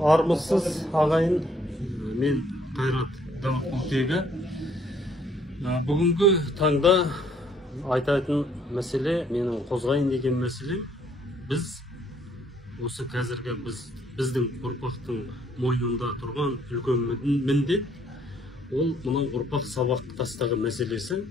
Армысыз ағайын, мен Қайрат Дәуітқұлтегі. Бүгінгі таңда айтатын мәселе, менің қозғайын деген мәселе, біз осы қазіргі біздің ұрпақтың мойнында тұрған үлкен міндет, ол мынау ұрпақ сабақтастығы мәселесі.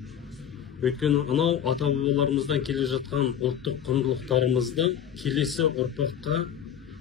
Өйткені анау ата-бабаларымыздан келе жатқан ұлттық құндылықтарымызды келесі ұрпаққа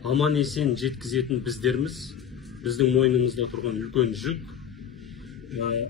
аман есен жеткізетін біздерміз, біздің мойнымызда тұрған үлкен жүк.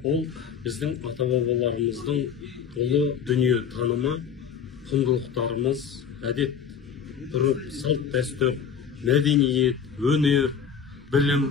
Ол біздің ата-бабаларымыздың ұлы дүние танымы, құндылықтарымыз, әдет, ғұрып, салт, дәстүр, мәдениет, өнер, білім,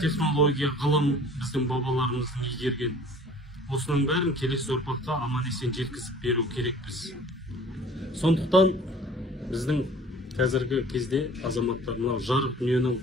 технология, ғылым біздің бабаларымыздың игерген. Осының бәрін келесі ұрпаққа аман есен жеткізіп беру керекпіз. Сондықтан біздің қазіргі кезде азаматтар мынау жарық дүниенің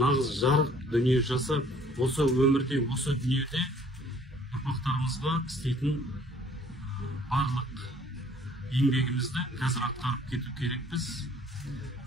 нағыз жарық дүние жасап, осы өмірде, осы дүниеде ұрпақтарымызға істейтін барлық еңбегімізді қазір атқарып кету керекпіз.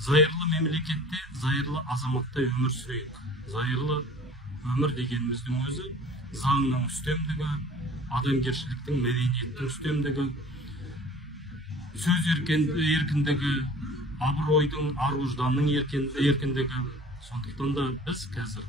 Зайырлы мемлекетте, зайырлы азаматта өмір сүрейік. Зайырлы өмір дегеніміздің өзі заңның үстемдігі, адамгершіліктің, мәдениеттің үстемдігі, сөз еркіндігі, абыройдың, ар-ожданның еркіндігі. Сондықтан да біз қазір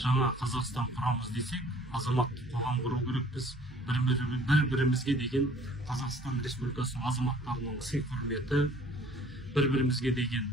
жаңа Қазақстан құрамыз десек, азаматтық қоғам құру керекпіз. Бір-бірімізге деген Қазақстан Республикасының азаматтарының сый-құрметі, бір-бірімізге деген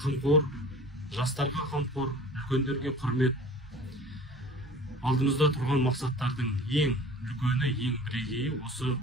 қамқор, жастарға қамқор, үлкендерге құрмет. Алдымызда тұрған мақсаттардың ең үлкені, ең бірегейі осы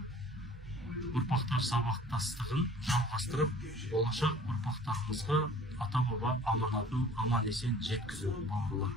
ұрпақтар сабақтастығын жалғастырып, болашақ ұрпақтарымызға ата-баба аманатын аман есен жеткізу бауырлар.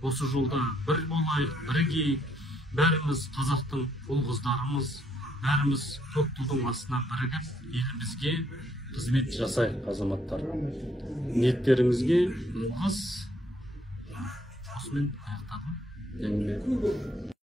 Осы жолда бір болайық, бірігейік, бәріміз қазақтың ұл-қыздарымыз, бәріміз көк тудың астына бірігіп, елімізге қызмет жасайық, азаматтар. Ниеттеріңізге алғыс. Осымен аяқтадым.